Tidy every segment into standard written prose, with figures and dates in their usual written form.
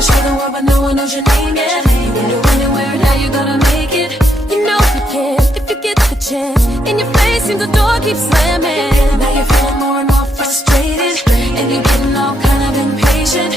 wanna show the world, but no one knows your name yet. You can do anywhere and how you gonna make it. You know you can if you get the chance. In your face, seems the door keeps slamming. Now you're feeling more and more frustrated, and you're getting all kind of impatient.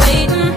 Waiting,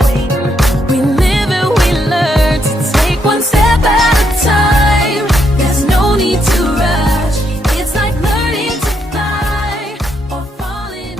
we live and we learn to take one step at a time. There's no need to rush. It's like learning to fly or falling.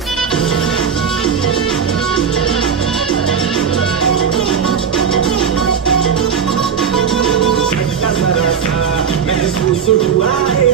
महसूस हुआ है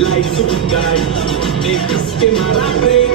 life की गाड़ी एक इसके मारा break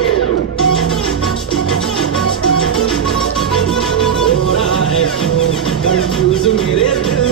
हो रहा है क्यों कंफ्यूज मेरे दिल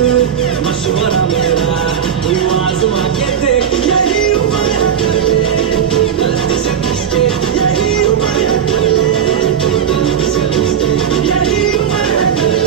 मशवरा मेरा तू आजमा के देख यही उम्र है गलती से मिस्टेक यही उम्र है गलती से मिस्टेक यही उम्र है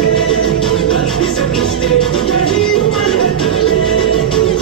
गलती से मिस्टेक यही उम्र है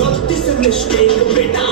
गलती से मिस्टेक बेटा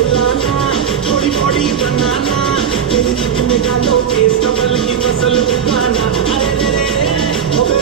थोड़ी बॉडी बनाना तेरी दिल में डालो केस डबल की फसल उगाना अरे रे ओबे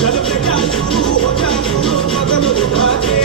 चल बेटा शुरू हो जा शुरू बगल उठा के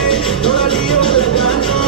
थोड़ा लियो लगाना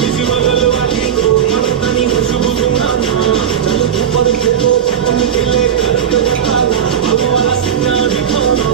किसी बगल वाली को मस्तानी खुशबू सुनाना चल ऊपर फेरो पवन के ले कर बताना अब वाला सीना दिखाना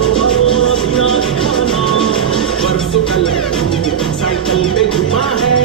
सीना दिखाना परसों का लड्डू साइकिल पे घुमा है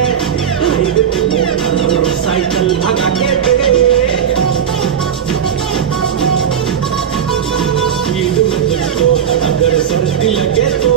हाईवे पे मोटर साइकिल भगा के स्पीड में तुझको अगर सर्दी लगे तो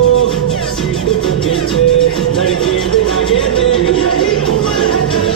सीट पे पीछे लड़के आगे दे यही उम्र है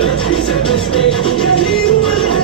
गलती से मिस्टेक यही उम्र है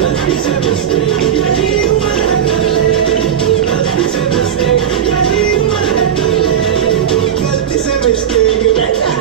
गलती से मिस्टेक यही उम्र है गलती से मिस्टेक यही उम्र है गलती से मिस्टेक बेटा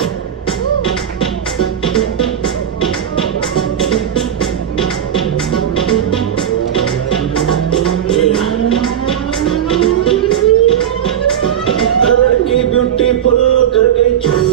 ब्यूटीफुल कर गई चूल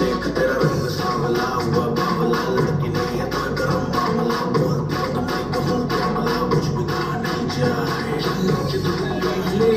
देख तेरा रंग सांवला हुआ बावला लड़की नहीं है तो गरम मामला बोलती हो तो मैं कहूँ क्या भला कुछ भी कहा नहीं जाए नीचे तो ले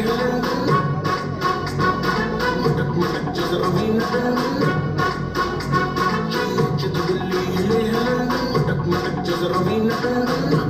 मटक मटक जरा भी नीचे तो दिल्ली हिले मटक मटक जरा भी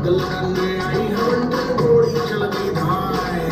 गल करने आई हवन घोड़ी चल गई धाए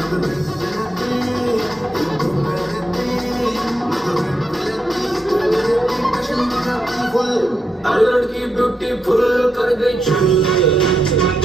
लड़की ब्यूटीफुल कर गई चूल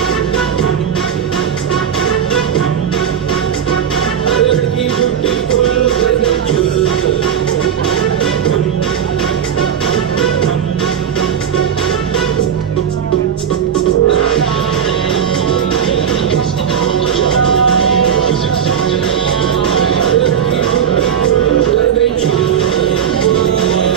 लड़की ब्यूटीफुल कर गई चूल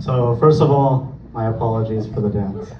So first of all, my apologies for the dance.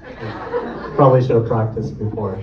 Probably should have practiced before.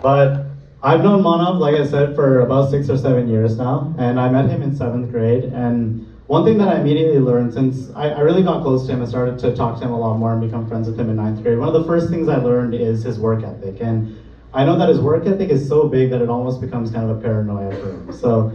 But I've known Manav, like I said, for about 6 or 7 years now, and I met him in 7th grade. And one thing that I immediately learned, since I really got close to him, I started to talk to him a lot more and become friends with him in 9th grade. One of the first things I learned is his work ethic. And I know that his work ethic is so big that it almost becomes kind of a paranoia for him. So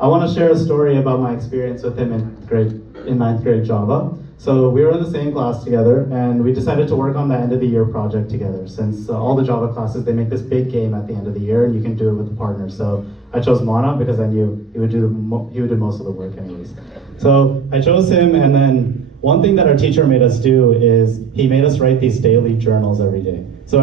I want to share a story about my experience with him in 9th grade Java. So we were in the same class together, and we decided to work on the end of the year project together. Since all the Java classes, they make this big game at the end of the year, and you can do it with a partner. So I chose Manav because I knew he would do most of the work anyways. So I chose him, and then one thing that our teacher made us do is he made us write these daily journals every day. So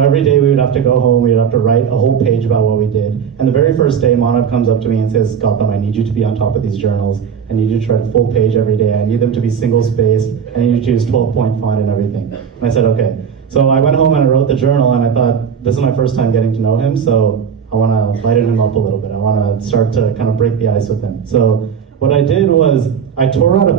every day we would have to go home, we would have to write a whole page about what we did. And the very first day, Manav comes up to me and says, Gautam, I need you to be on top of these journals. I need you to write a full page every day. I need them to be single-spaced. I need you to use 12-point font and everything. And I said, okay. So I went home and I wrote the journal, and I thought, this is my first time getting to know him, so I want to lighten him up a little bit. I want to start to kind of break the ice with him. So what I did was I tore out a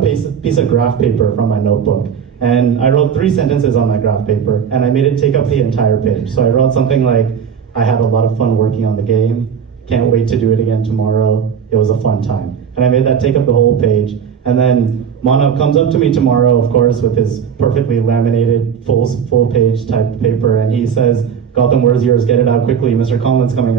piece of graph paper from my notebook, and I wrote 3 sentences on that graph paper, and I made it take up the entire page. So I wrote something like, I had a lot of fun working on the game, can't wait to do it again tomorrow, it was a fun time. And I made that take up the whole page. And then Manav comes up to me tomorrow, of course, with his perfectly laminated, full page type paper, and he says, Gautam, where's yours? Get it out quickly, Mr. Conlon's coming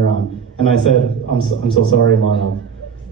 around. And I said, I'm so sorry, Manav.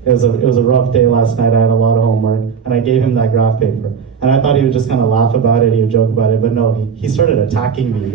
It was a rough day last night, I had a lot of homework, and I gave him that graph paper. And I thought he would just kind of laugh about it, he would joke about it, but no, he started attacking me.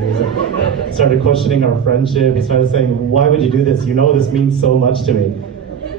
He started questioning our friendship, he started saying, why would you do this? You know this means so much to me.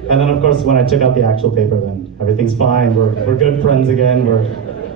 And then of course, when I took out the actual paper, then everything's fine, we're good friends again,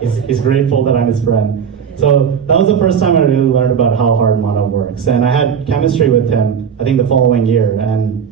he's grateful that I'm his friend. So that was the first time I really learned about how hard Manav works. And I had chemistry with him, I think the following year, and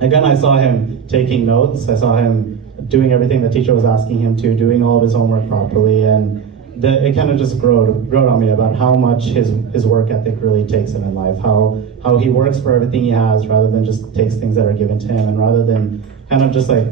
again, I saw him taking notes, I saw him doing everything the teacher was asking him to, doing all of his homework properly, and it kind of just growed on me about how much his work ethic really takes him in life, how he works for everything he has rather than just takes things that are given to him, and rather than kind of just like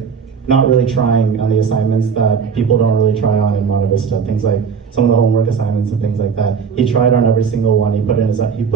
not really trying on the assignments that people don't really try on in Monte Vista, things like some of the homework assignments and things like that. He tried on every single one, he put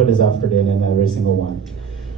his effort in every single one.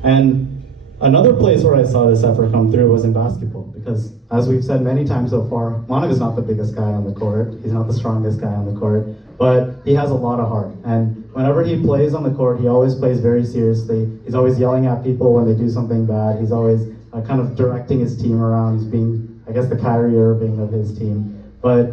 And another place where I saw this effort come through was in basketball, because as we've said many times so far, Manav is not the biggest guy on the court, he's not the strongest guy on the court, but he has a lot of heart. And whenever he plays on the court, he always plays very seriously. He's always yelling at people when they do something bad. He's always kind of directing his team around. He's being, I guess, the Kyrie Irving of his team. But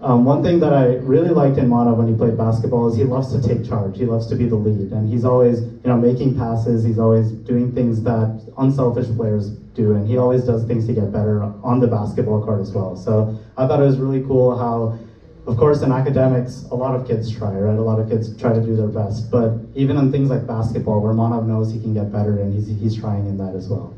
one thing that I really liked in Manav when he played basketball is he loves to take charge. He loves to be the lead, and he's always, making passes. He's always doing things that unselfish players do, and he always does things to get better on the basketball court as well. So I thought it was really cool how, of course, in academics, a lot of kids try, right? A lot of kids try to do their best, but even on things like basketball, where Manav knows he can get better, and he's trying in that as well.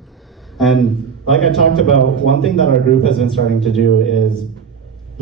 And like I talked about, one thing that our group has been starting to do is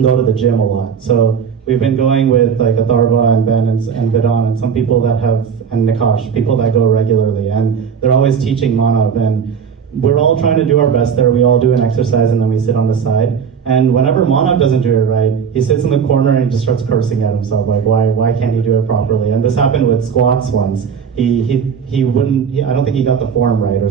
go to the gym a lot. So we've been going with like Atharva and Ben and Vidon and some people that and Nikash, people that go regularly, and they're always teaching Manav, and we're all trying to do our best there. We all do an exercise and then we sit on the side. And whenever Manav doesn't do it right, he sits in the corner and just starts cursing at himself, like why can't he do it properly? And this happened with squats once. He wouldn't. I don't think he got the form right or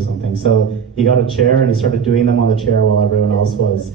something. So he got a chair and he started doing them on the chair while everyone else was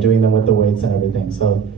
doing them with the weights and everything. So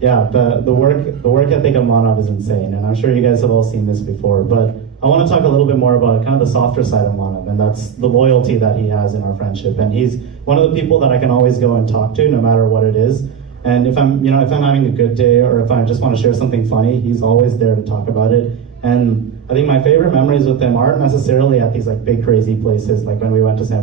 yeah, the work ethic of Manav is insane, and I'm sure you guys have all seen this before. But I want to talk a little bit more about kind of the softer side of Manav, and that's the loyalty that he has in our friendship. And he's one of the people that I can always go and talk to, no matter what it is. And if I'm having a good day, or if I just want to share something funny, he's always there to talk about it. And I think my favorite memories with him aren't necessarily at these like big crazy places, like when we went to San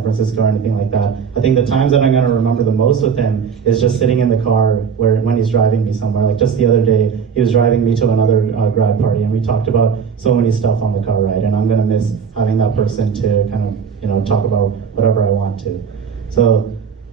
Francisco or anything like that. I think the times that I'm going to remember the most with him is just sitting in the car when he's driving me somewhere. Like just the other day, he was driving me to another grad party, and we talked about so many stuff on the car ride. And I'm going to miss having that person to kind of talk about whatever I want to. So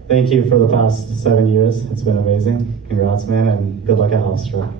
thank you for the past 7 years. It's been amazing. Congrats, man, and good luck at Hofstra.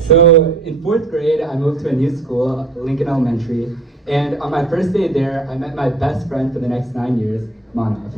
So in 4th grade, I moved to a new school, Lincoln Elementary, and on my first day there, I met my best friend for the next 9 years, Manav.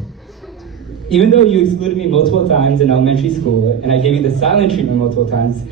Even though you excluded me multiple times in elementary school, and I gave you the silent treatment multiple times,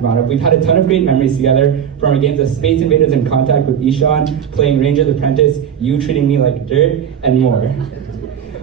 Manav, we've had a ton of great memories together, from our games of Space Invaders and Contact with Ishan, playing Ranger the Apprentice, you treating me like dirt, and more.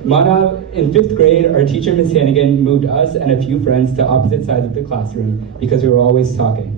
Manav, in 5th grade, our teacher, Miss Hannigan, moved us and a few friends to opposite sides of the classroom because we were always talking.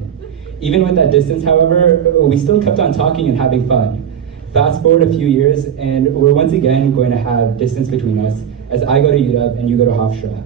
Even with that distance, however, we still kept on talking and having fun. Fast forward a few years, and we're once again going to have distance between us as I go to UW and you go to Hofstra.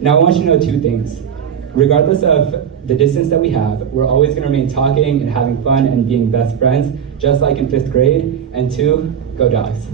Now I want you to know 2 things. Regardless of the distance that we have, we're always going to remain talking and having fun and being best friends, just like in 5th grade. And 2, go Dogs.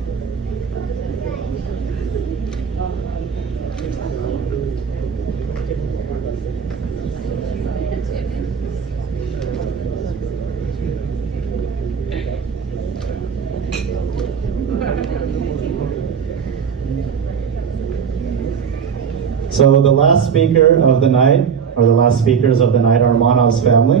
So the last speaker of the night, or the last speakers of the night, are Manav's family.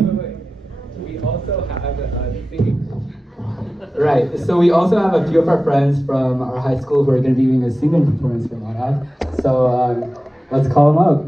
We also have singing. Right, so we also have a few of our friends from our high school who are going to be doing a singing performance for Manav. So let's call them out.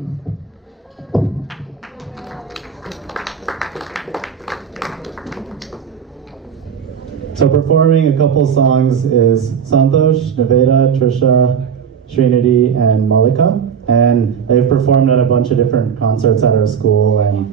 So performing a couple songs is Santosh, Naveda, Trisha, Trinity, and Malika. And they've performed at a bunch of different concerts at our school, and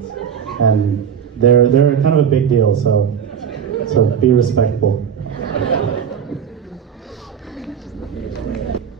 they're kind of a big deal, so be respectful.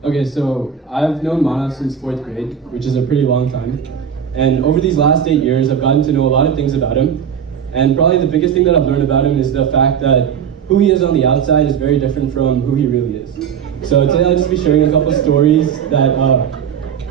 Okay, so I've known Manav since 4th grade, which is a pretty long time. And over these last 8 years, I've gotten to know a lot of things about him. And probably the biggest thing that I've learned about him is the fact that who he is on the outside is very different from who he really is. So today I'll just be sharing a couple stories that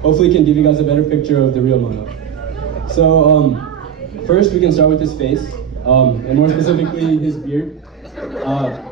hopefully can give you guys a better picture of the real Manav. So first we can start with his face, and more specifically his beard.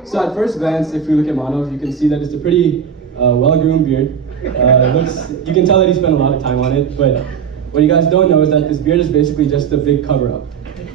So at first glance, if we look at Manav, you can see that it's a pretty well-groomed beard. You can tell that he spent a lot of time on it, but what you guys don't know is that this beard is basically just a big cover-up.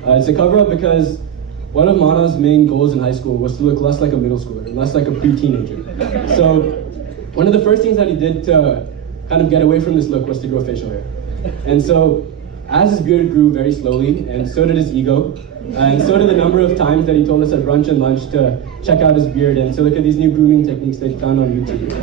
It's a cover-up because one of Manav's main goals in high school was to look less like a middle schooler, and less like a pre-teenager. So one of the first things that he did to kind of get away from this look was to grow facial hair. And so as his beard grew very slowly, and so did his ego, and so did the number of times that he told us at brunch and lunch to check out his beard and to look at these new grooming techniques that he found on YouTube.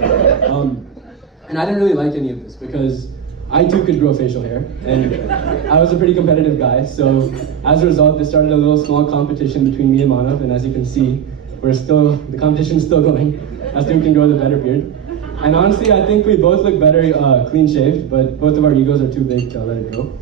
And I didn't really like any of this because I too could grow facial hair, and I was a pretty competitive guy, so as a result, they started a little small competition between me and Manav, and as you can see, the competition is still going, as to who can grow the better beard. And honestly, I think we both look better clean shaved, but both of our egos are too big to let it go.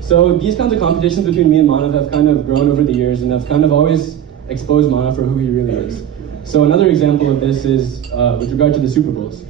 So these kinds of competitions between me and Manav have kind of grown over the years, and have kind of always exposed Manav for who he really is. So another example of this is with regard to the Super Bowls.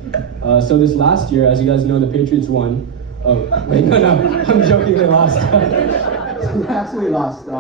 So this last year, as you guys know, the Patriots won. Oh, wait, no, I'm joking, they lost. They actually lost. So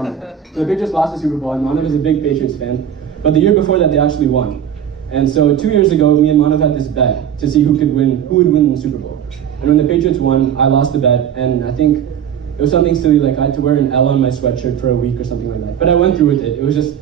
the Patriots lost the Super Bowl, and Manav is a big Patriots fan. But the year before that, they actually won. And so 2 years ago, me and Manav had this bet to see who would win the Super Bowl. And when the Patriots won, I lost the bet, and I think it was something silly, like I had to wear an L on my sweatshirt for a week or something like that. But I went through with it. It was just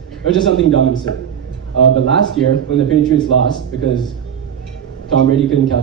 something dumb and silly. But last year, when the Patriots lost, because Tom Brady couldn't throw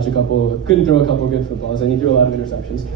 a couple good footballs, and he threw a lot of interceptions.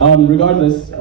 Regardless,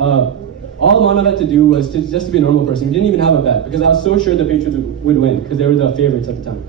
all Manav had to do was just to be a normal person. He didn't even have a bet, because I was so sure the Patriots would win, because they were the favorites at the time.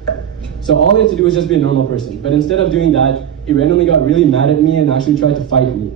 So all he had to do was just be a normal person. But instead of doing that, he randomly got really mad at me and actually tried to fight me,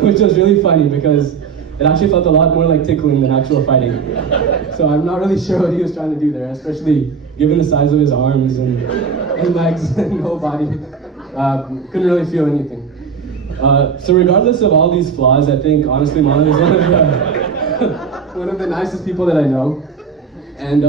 which was really funny, because it actually felt a lot more like tickling than actual fighting. So I'm not really sure what he was trying to do there, especially given the size of his arms and legs and whole body. Couldn't really feel anything. So regardless of all these flaws, I think honestly Manav is one of the nicest people that I know. And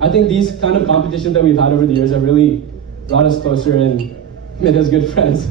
I think these kind of competitions that we've had over the years have really brought us closer and made us good friends.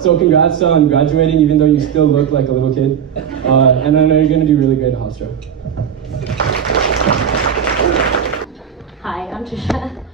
So congrats on graduating, even though you still look like a little kid. And I know you're going to do really great at Hofstra. Hi, I'm Trisha.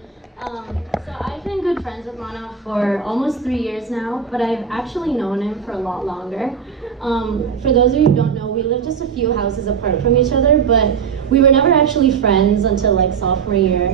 So I've been good friends with Manav for almost 3 years now, but I've actually known him for a lot longer. For those of you who don't know, we live just a few houses apart from each other, but we were never actually friends until like sophomore year,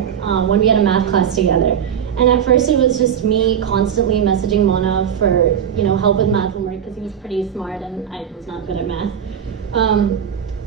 when we had a math class together. And at first it was just me constantly messaging Manav for, help with math homework, because he was pretty smart and I was not good at math.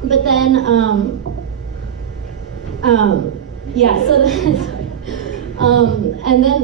But then,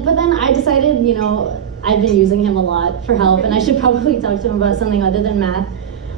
but then I decided, I've been using him a lot for help, and I should probably talk to him about something other than math.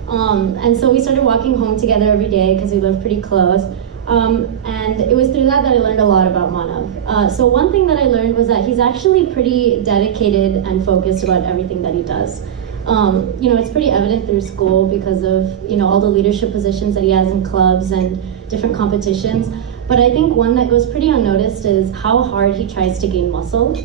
And so we started walking home together every day because we live pretty close. And it was through that I learned a lot about Manav. So one thing that I learned was that he's actually pretty dedicated and focused about everything that he does. It's pretty evident through school because of, all the leadership positions that he has in clubs and different competitions. But I think one that goes pretty unnoticed is how hard he tries to gain muscle.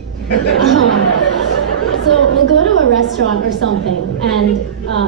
So we'll go to a restaurant or something, and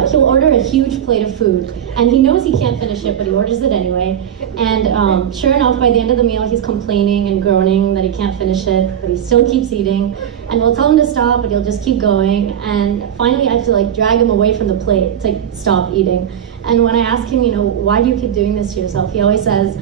he'll order a huge plate of food, and he knows he can't finish it, but he orders it anyway. And sure enough, by the end of the meal, he's complaining and groaning that he can't finish it, but he still keeps eating. And we'll tell him to stop, but he'll just keep going. And finally, I have to drag him away from the plate to stop eating. And when I ask him, why do you keep doing this to yourself? He always says,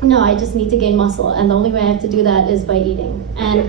no, I just need to gain muscle, and the only way I have to do that is by eating. And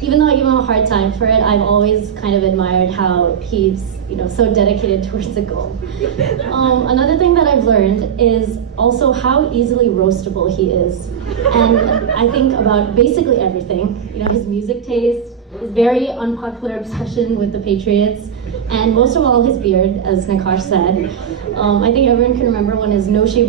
even though I give him a hard time for it, I've always kind of admired how he's so dedicated towards the goal. Another thing that I've learned is also how easily roastable he is, and I think about basically everything. His music taste, his very unpopular obsession with the Patriots, and most of all his beard, as Nakash said. I think everyone can remember when his No Shave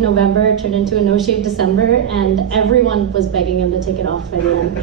November turned into a No Shave December, and everyone was begging him to take it off by the end.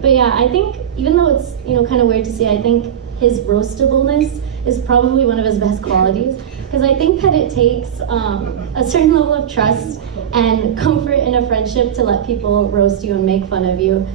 But yeah, I think even though it's kind of weird to see, I think his roastableness is probably one of his best qualities, because I think that it takes a certain level of trust and comfort in a friendship to let people roast you and make fun of you.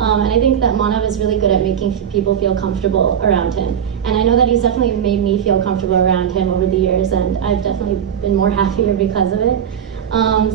And I think that Manav is really good at making people feel comfortable around him. And I know that he's definitely made me feel comfortable around him over the years, and I've definitely been more happier because of it.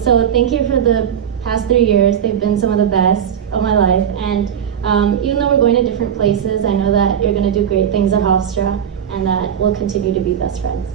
So thank you for the past 3 years. They've been some of the best of my life. And even though we're going to different places, I know that you're going to do great things at Hofstra, and that we'll continue to be best friends.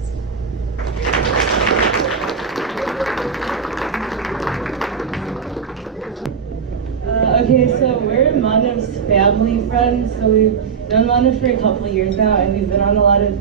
Okay, so we're Manav's family friends, so we've known Manav for a couple of years now, and we've been on a lot of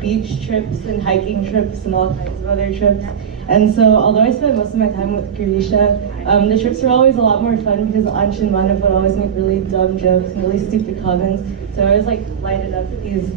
beach trips and hiking trips and all kinds of other trips. And so although I spent most of my time with Grisha, the trips were always a lot more fun because Ansh and Manav would always make really dumb jokes and really stupid comments. So I always lighted up these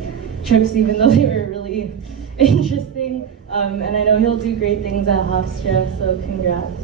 trips, even though they were really interesting. And I know he'll do great things at Hofstra, so congrats.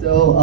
So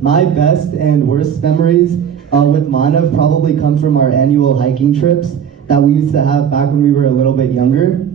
my best and worst memories with Manav probably come from our annual hiking trips that we used to have back when we were a little bit younger.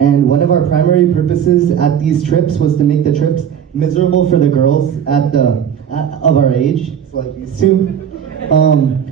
And one of our primary purposes at these trips was to make the trips miserable for the girls of our age, so like used to.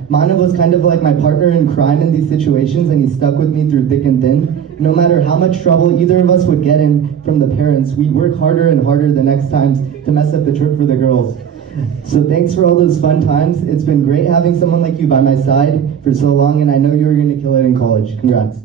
Manav was kind of like my partner in crime in these situations, and he stuck with me through thick and thin. No matter how much trouble either of us would get in from the parents, we'd work harder and harder the next times to mess up the trip for the girls. So thanks for all those fun times. It's been great having someone like you by my side for so long, and I know you're going to kill it in college. Congrats.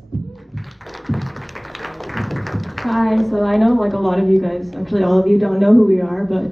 Hi, so I know like a lot of you guys, actually all of you don't know who we are, but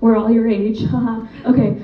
we're all your age. Okay,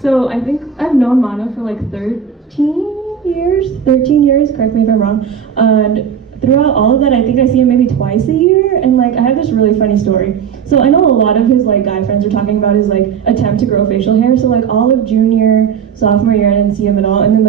so I think I've known Manav for like 13 years, correct me if I'm wrong. And throughout all of that, I think I see him maybe twice a year, and like I have this really funny story. So I know a lot of his like guy friends are talking about his like attempt to grow facial hair. So like all of junior, sophomore year, I didn't see him at all. And then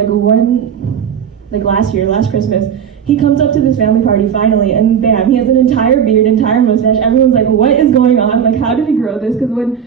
last Christmas, he comes up to this family party finally, and bam, he has an entire beard, entire mustache. Everyone's like, what is going on? Like, how did he grow this? Because when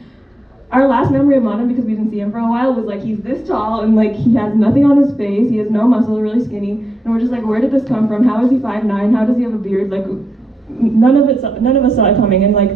our last memory of Manav, because we didn't see him for a while, was like he's this tall and like he has nothing on his face, he has no muscle, really skinny, and we're just like, where did this come from? How is he 5'9"? How does he have a beard? Like, none of us saw it coming, and like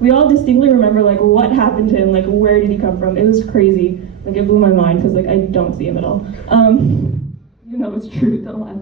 we all distinctly remember like what happened to him, like where did he come from? It was crazy. Like it blew my mind because like I don't see him at all. You know it's true, don't laugh.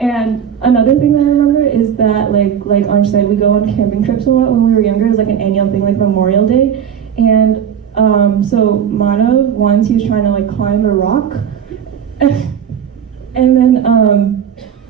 And another thing that I remember is that like Ansh said, we go on camping trips a lot when we were younger. It was like an annual thing, like Memorial Day. And so Manav, once he was trying to like climb a rock. And then,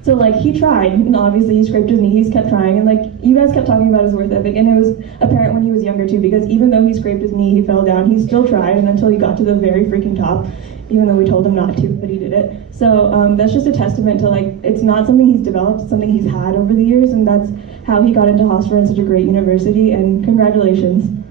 so like he tried, and obviously he scraped his knee, he's kept trying. And like you guys kept talking about his work ethic, and it was apparent when he was younger too, because even though he scraped his knee, he fell down, he still tried, and until he got to the very freaking top, even though we told him not to, but he did it. So that's just a testament to like, it's not something he's developed, it's something he's had over the years, and that's how he got into Hofstra in such a great university, and congratulations.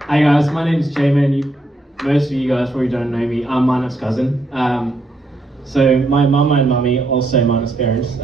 Hi guys, my name is Jamin. Most of you guys probably don't know me. I'm Manav's cousin. So my mum and mummy, also Manav's parents,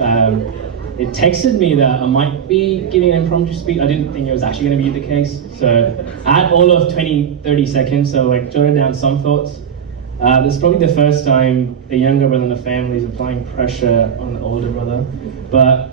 it texted me that I might be giving an impromptu speech. I didn't think it was actually going to be the case. So I had all of 20-30 seconds, so like jotted down some thoughts. This is probably the first time the younger brother in the family is applying pressure on the older brother. But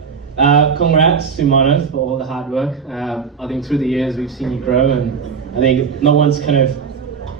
congrats to Manav for all the hard work. I think through the years we've seen you grow, and I think no one's kind of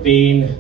been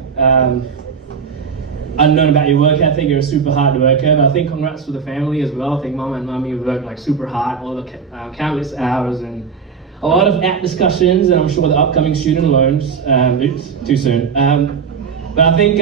unknown about your work ethic. You're a super hard worker, but I think congrats to the family as well. I think mum and mummy have worked like super hard, all the countless hours, and a lot of app discussions, and I'm sure the upcoming student loans, oops, too soon. But I think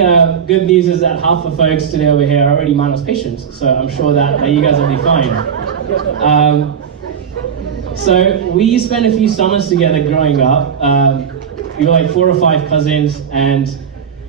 good news is that half the folks today over here are already Manav's patients, so I'm sure that you guys will be fine. So we spent a few summers together growing up. We were like 4 or 5 cousins, and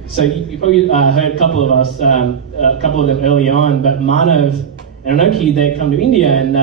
so you probably heard a couple of us, a couple of them early on, but Manav and Anoki, they come to India, and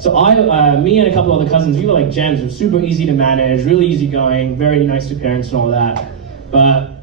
so me and a couple of other cousins, we were like gems. We were super easy to manage, really easygoing, very nice to parents and all that. But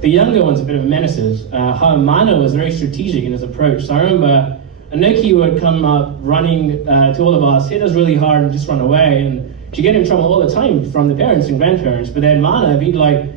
the younger ones are a bit of menaces. Manav was very strategic in his approach. So I remember Anoki would come up running to all of us, hit us really hard and just run away, and she'd get in trouble all the time from the parents and grandparents. But then Manav, he'd like,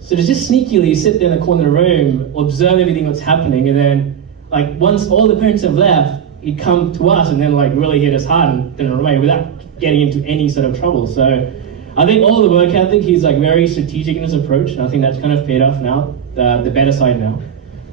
so to just sneakily sit there in the corner of the room, observe everything that's happening, and then like once all the parents have left, he'd come to us and then like really hit us hard and then run away without getting into any sort of trouble. So I think all the work ethic, he's like very strategic in his approach, and I think that's kind of paid off now, the better side now.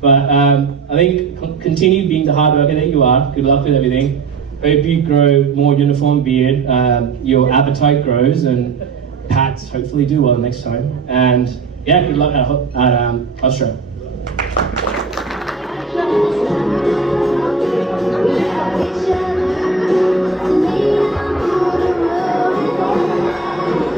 But I think continue being the hard worker that you are. Good luck with everything. Hope you grow more uniform beard, your appetite grows, and Pats hopefully do well next time. And yeah, good luck at Hofstra.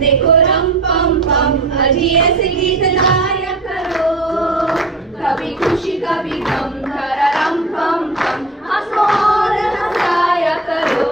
Dekho ram pam pam अजी ऐसे गीत गाया करो, कभी खुशी कभी गम, धररम पम पम, हंसो और हंसाया करो,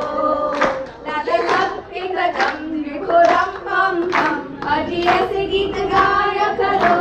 लाले सबके कदम देखो रम पम पम, अजी ऐसे गीत गाया करो,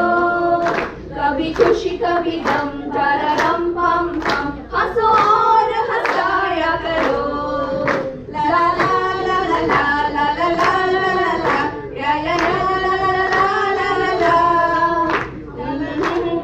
कभी खुशी कभी गम, धररम पम पम, हंसो और हंसाया करो, ला ला ला ला ला ला ला ला ला ला ला, या या या ला ला ला ला ला ला,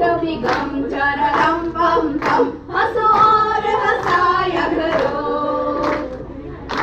कभी गम धररम पम पम, हंसो और हंसाया करो,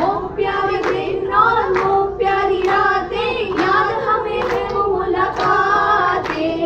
वो प्यारे दिन और वो प्यारी रातें, याद हमें है वो मुलाकातें,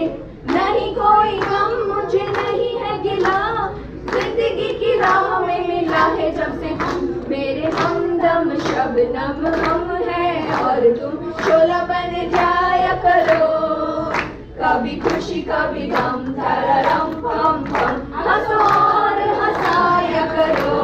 नहीं कोई गम मुझे नहीं है गिला, जिंदगी की राह में मिला है जब से तुम, मेरे हमदम शबनम हम है और तुम शोला बन जाया करो, कभी खुशी कभी गम, धररम पम पम, हंसो और हंसाया करो,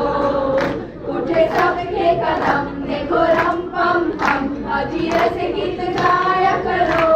उठे सबके कदम देखो रम पम पम, अजी ऐसे गीत गाया करो,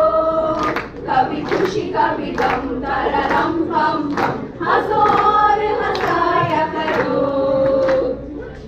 कभी खुशी कभी गम, धररम पम पम, हंसो और हंसाया करो,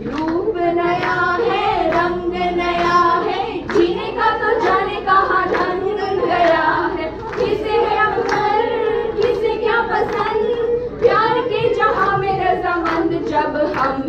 रूप नया है रंग नया है, जीने का तो जाने कहाँ ढंग गया है, किसे है अमर किसे क्या पसंद, प्यार के जहाँ में रजामंद, जब हम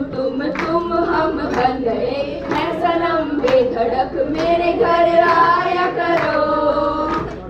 हम बन गए है सनम बेधड़क, मेरे घर आया करो,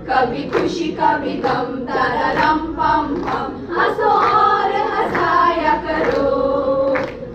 कभी खुशी कभी गम, धररम पम पम, हंसो और हंसाया करो,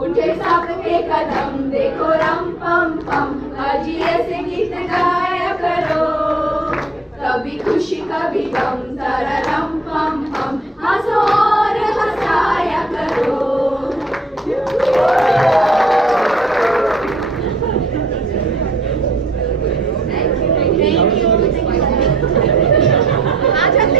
उठे सबके कदम देखो रम पम पम, अजी ऐसे गीत गाया करो, कभी खुशी कभी गम, धररम पम पम, हंसो और हंसाया करो।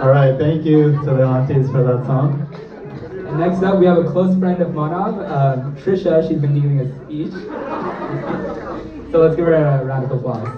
All right, thank you to the aunties for that song. And next up, we have a close friend of Manav, Trisha. She's been giving a speech. So let's give her a round of applause.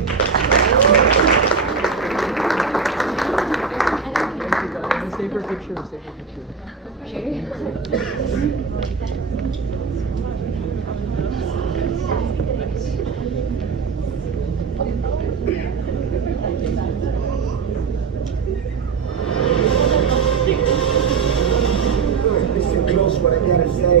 Listen close what I gotta say.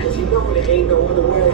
Cause you know there ain't no other way.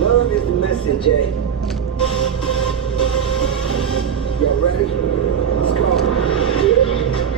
Love is the message, eh? Y'all ready? Let's go.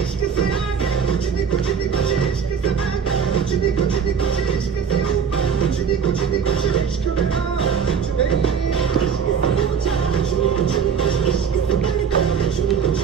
इश्क से आगे कुछ नहीं कुछ नहीं कुछ इश्क से आगे कुछ नहीं कुछ नहीं कुछ इश्क से ऊपर कुछ नहीं कुछ नहीं कुछ इश्क बिना कुछ नहीं इश्क से ऊंचा कुछ नहीं कुछ इश्क से बढ़कर कुछ नहीं कुछ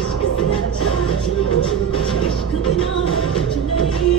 इश्क से अच्छा कुछ नहीं कुछ इश्क बिना कुछ नहीं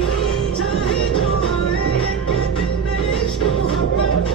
चाहे जो आए के दिल में इश्क मोहब्बत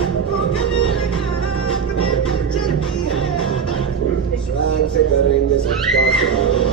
सबको गले लगाना अपने कल्चर की है स्वैग से करेंगे सबका स्वागत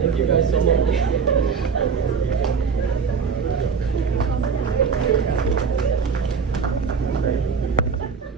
Thank you guys so much.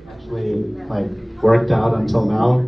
Actually, like, worked out until now.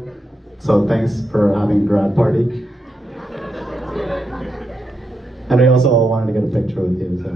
So thanks for having grad party. And we also all wanted to get a picture with you. So.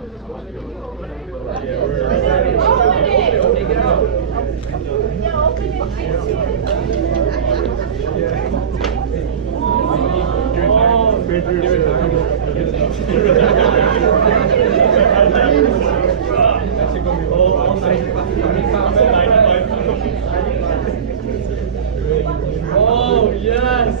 Oh, yes!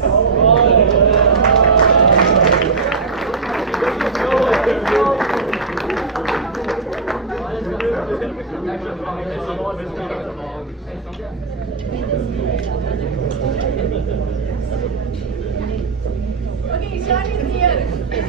Okay, Sean is here.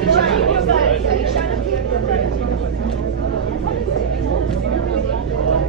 Sean, you guys. Sean is here.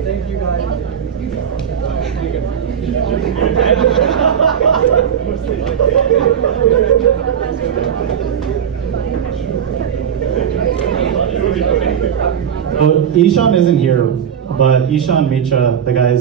Thank you guys. So Ishan isn't here, but Ishan Mitra, the guy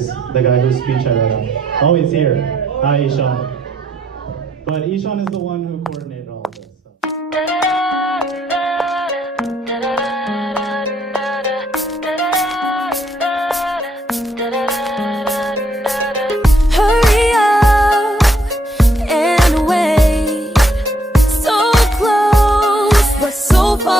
whose speech I read out. Oh, he's here. Hi, Ishan. But Ishan is the one who coordinated all of this. So.